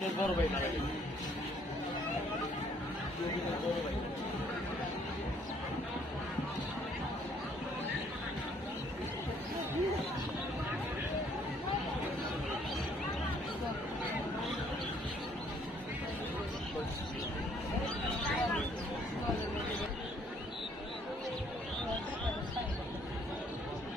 বড় ভাই না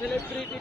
सेलिब्रिटी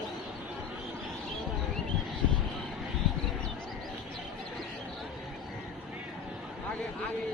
आगे आगे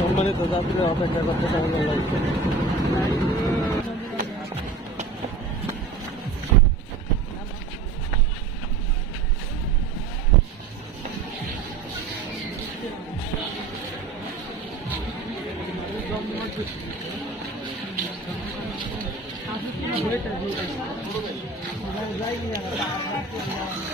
সম্মানিত যাত্রীরা অপেক্ষা করতে কেমন লাগছে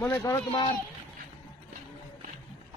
মনে করো তোমার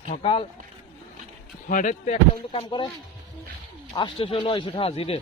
সকাল 6টাতে একটা মতো কাম করে 800-900 টাকা হাজিরে।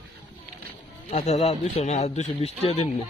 আচ্ছা দাদা 200 না 220 টাকা দিন না।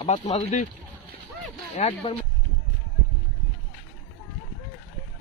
আবার তোমার যদি একবার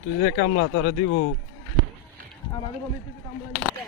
তুই যে কামলা তোরা দিব আমাদের বলিতে কামলা দিতে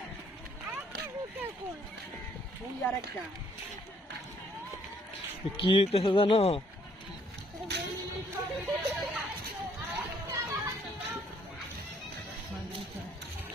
ওই আরেকটা কি হইতেছে জানো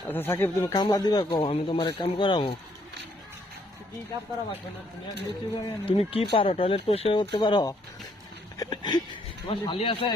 আচ্ছা সাকিব তুমি কামলা দিবা কও আমি তোমার কাম করাবো কি কাম করাবা তুমি কি পারো টয়লেট পরিষ্কার করতে পারো তোমার শালি আছে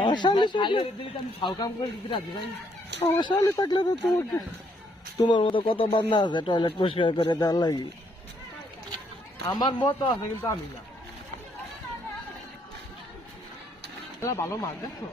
আমার শালি থাকলে আমি ফাও কাম করে দিতে রাজি ভাই আমার শালি থাকলে তো তোমাকে তোমার মতো কত বান্দা আছে টয়লেট পরিষ্কার করে দেওয়ার লাগি আমার মতো আছে কিন্তু আমি না ভালো মার দেখো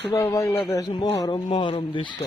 সুরার বাংলাদেশ মহরম মহরম দৃশ্য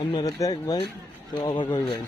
আপনারা দেখবেন তো অবাক হইবেন।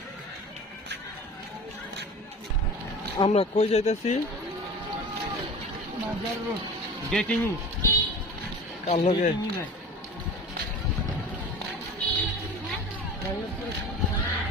আমরা কই যাইতেছি গেটিং কার লগে ভাই